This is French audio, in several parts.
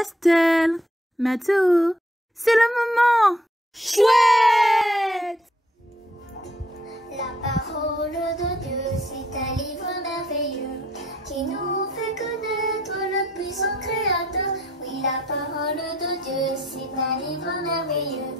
Estelle, Mathéo, c'est le moment. Chouette! La parole de Dieu, c'est un livre merveilleux qui nous fait connaître le puissant Créateur. Oui, la parole de Dieu, c'est un livre merveilleux.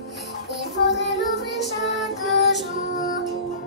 Il faudrait l'ouvrir chaque jour,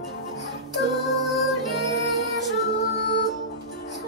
tous les jours.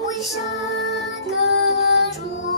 Oui, chaque jour.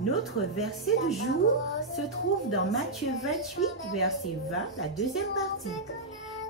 Notre verset du jour se trouve dans Matthieu 28, verset 20, la deuxième partie.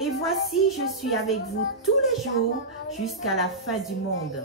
Et voici, je suis avec vous tous les jours jusqu'à la fin du monde.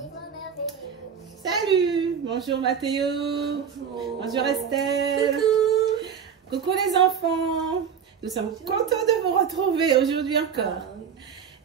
Salut! Bonjour Mathéo! Bonjour Estelle! Coucou les enfants! Nous sommes contents de vous retrouver aujourd'hui encore.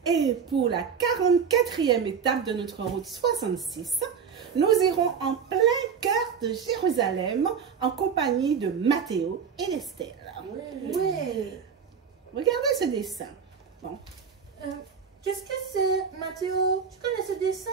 Et pour la 44e étape de notre route 66, nous irons en plein cœur de Jérusalem en compagnie de Mathéo et d'Estelle. Oui. Regardez ce dessin. Bon. Qu'est-ce que c'est, Mathéo? Tu connais ce dessin?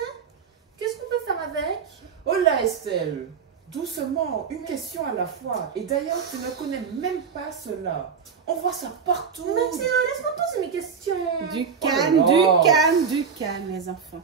Qu'est-ce qu'on peut faire avec? Oh là, Estelle, doucement, une question à la fois. Et d'ailleurs, tu ne connais même pas cela. On voit ça partout. Mathéo, laisse-moi poser mes questions. Du calme, Oh là là. du calme les enfants.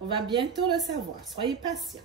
On va bientôt le savoir. Soyez patients.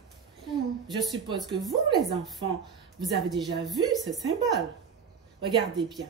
Je suppose que vous, les enfants, vous avez déjà vu ce symbole. Regardez bien.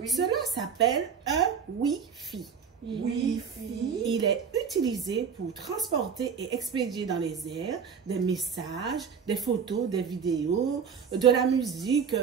Oui. Cela s'appelle un Wi-Fi. Wi-Fi. Il est utilisé pour transporter et expédier dans les airs des messages, des photos, des vidéos, de la musique.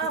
Ah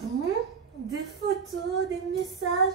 bon? Des photos, des messages,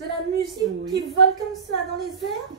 de la musique Oui. qui vole comme ça dans les airs?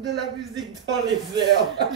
De la musique dans les airs.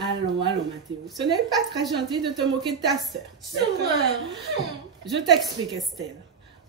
Allons, Mathéo. Ce n'est pas très gentil de te moquer de ta sœur. C'est vrai. Je t'explique, Estelle.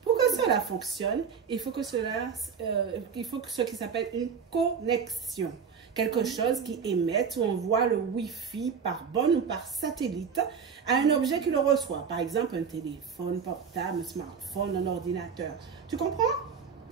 Pour que cela fonctionne, il faut que ce qui s'appelle une connexion. Quelque chose qui émette ou envoie le Wi-Fi par bande ou par satellite à un objet qui le reçoit. Par exemple, un téléphone portable, un smartphone, un ordinateur. Tu comprends?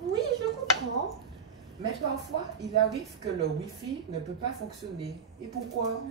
Oui, je comprends. Mais parfois, il arrive que le Wi-Fi ne peut pas fonctionner. Et pourquoi?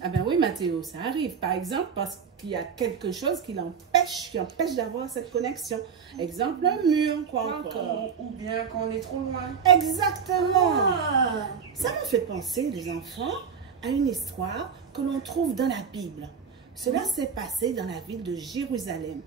Ah ben oui, Mathéo, ça arrive. Par exemple, parce qu'il y a quelque chose qui empêche d'avoir cette connexion. Exemple, un mur, quoi encore. Ou bien quand on est trop loin. Exactement. Ah. Ça me fait penser, les enfants, à une histoire que l'on trouve dans la Bible. Cela s'est passé dans la ville de Jérusalem,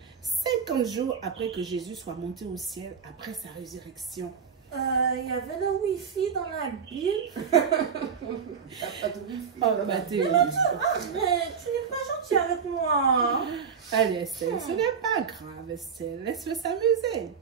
50 jours après que Jésus soit monté au ciel, après sa résurrection. Il y avait le Wi-Fi dans la Bible. Il n'y a pas de Wi-Fi. Oh, Mathéo. Arrête, tu n'es pas gentil avec moi. Allez, Estelle, ce n'est pas grave, Estelle. Laisse-le s'amuser.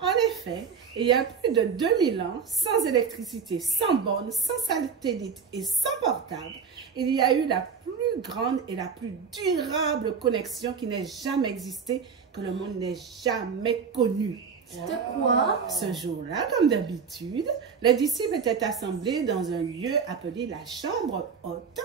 En effet, il y a plus de 2000 ans, sans électricité, sans borne, sans satellite et sans portable, il y a eu la plus grande et la plus durable connexion qui n'ait jamais existé, que le monde n'ait jamais connue. C'était quoi? Ce jour-là, comme d'habitude, les disciples étaient assemblés dans un lieu appelé la chambre haute,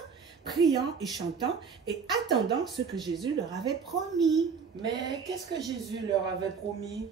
priant et chantant et attendant ce que Jésus leur avait promis. Mais qu'est-ce que Jésus leur avait promis?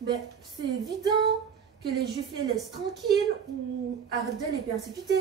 Ben, c'est évident que les Juifs les laissent tranquilles ou arrêtent de les persécuter.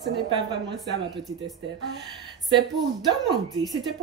Ce n'est pas vraiment ça, ma petite Esther. Ah. C'était pour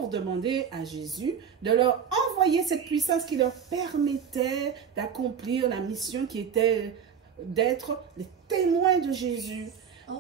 demander à Jésus de leur envoyer cette puissance qui leur permettait d'accomplir la mission qui était d'être les témoins de Jésus. Oh.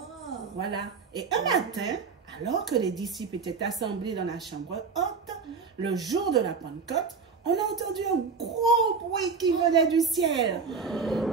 Voilà. Et un matin, alors que les disciples étaient assemblés dans la chambre haute, le jour de la Pentecôte, on a entendu un gros bruit qui venait du ciel.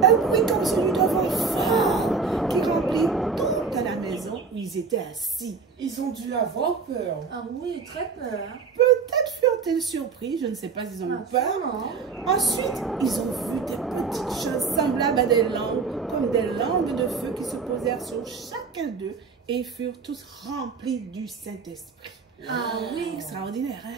Un bruit comme celui d'un vent fort qui remplit toute la maison où ils étaient assis. Ils ont dû avoir peur. Ah oui, très peur. Peut-être furent-ils surpris, je ne sais pas s'ils ont eu peur. Vraiment. Ensuite, ils ont vu des petites choses semblables à des langues, comme des langues de feu qui se posèrent sur chacun d'eux et furent tous remplis du Saint-Esprit. Ah oui, Extraordinaire, hein?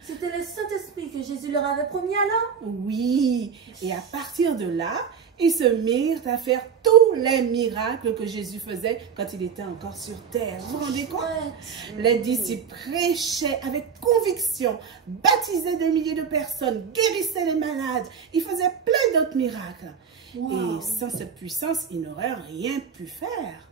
c'était le Saint-Esprit que Jésus leur avait promis alors? Oui, et à partir de là, ils se mirent à faire tous les miracles que Jésus faisait quand il était encore sur terre. Vous vous rendez compte? Ouais. Les disciples prêchaient avec conviction, baptisaient des milliers de personnes, guérissaient les malades. Ils faisaient plein d'autres miracles. Wow. Et sans cette puissance, ils n'auraient rien pu faire.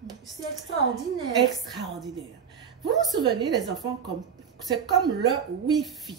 C'est extraordinaire. Extraordinaire. Vous vous souvenez, les enfants, c'est comme le Wi-Fi.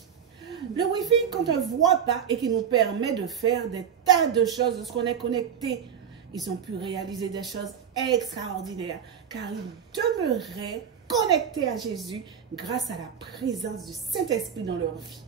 Le Wi-Fi, quand on ne voit pas et qui nous permet de faire des tas de choses lorsqu'on est connecté, ils ont pu réaliser des choses extraordinaires car ils demeuraient connectés à Jésus grâce à la présence du Saint-Esprit dans leur vie.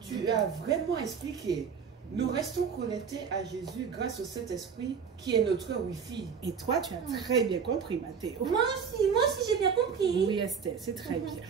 Tu as vraiment expliqué. Nous restons connectés à Jésus grâce au Saint-Esprit qui est notre Wi-Fi. Et toi, tu as très bien compris, Mathéo. Moi aussi j'ai bien compris. Oui, Esther, c'est très bien.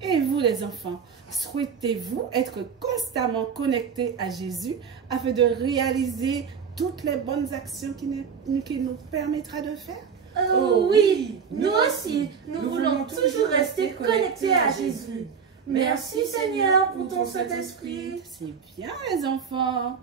Et vous, les enfants, souhaitez-vous être constamment connectés à Jésus afin de réaliser toutes les bonnes actions qu'il nous permettra de faire? Oh oui, nous aussi, nous voulons toujours rester connectés à Jésus. Merci Seigneur pour ton Saint-Esprit. C'est bien, les enfants.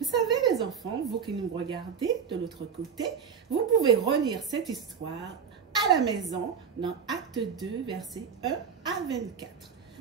Vous savez, les enfants, vous qui nous regardez de l'autre côté, vous pouvez relire cette histoire à la maison dans Acte 2, versets 1 à 24.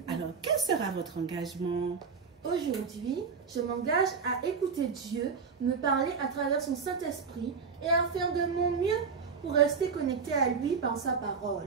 Alors, quel sera votre engagement? Aujourd'hui, je m'engage à écouter Dieu me parler à travers son Saint-Esprit et à faire de mon mieux pour rester connecté à lui par sa parole.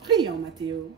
Prions, Mathéo.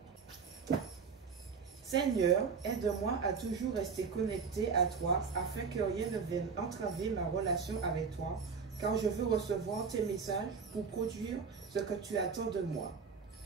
Seigneur, aide-moi à toujours rester connecté à toi afin que rien ne vienne entraver ma relation avec toi, car je veux recevoir tes messages pour produire ce que tu attends de moi.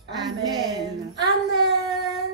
Amen. Amen.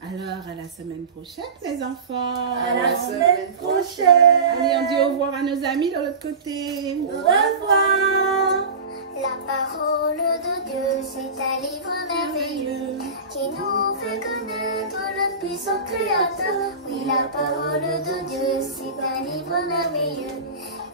Alors, à la semaine prochaine, les enfants. À la semaine prochaine. Allez, on dit au revoir à nos amis de l'autre côté. Au revoir. La parole de Dieu, c'est un livre merveilleux qui nous fait connaître le puissant Créateur. Oui, la parole de Dieu, c'est un livre merveilleux.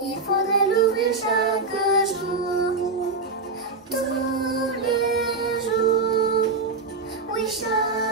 Il faudrait l'ouvrir chaque jour, tous les jours. Oui, chaque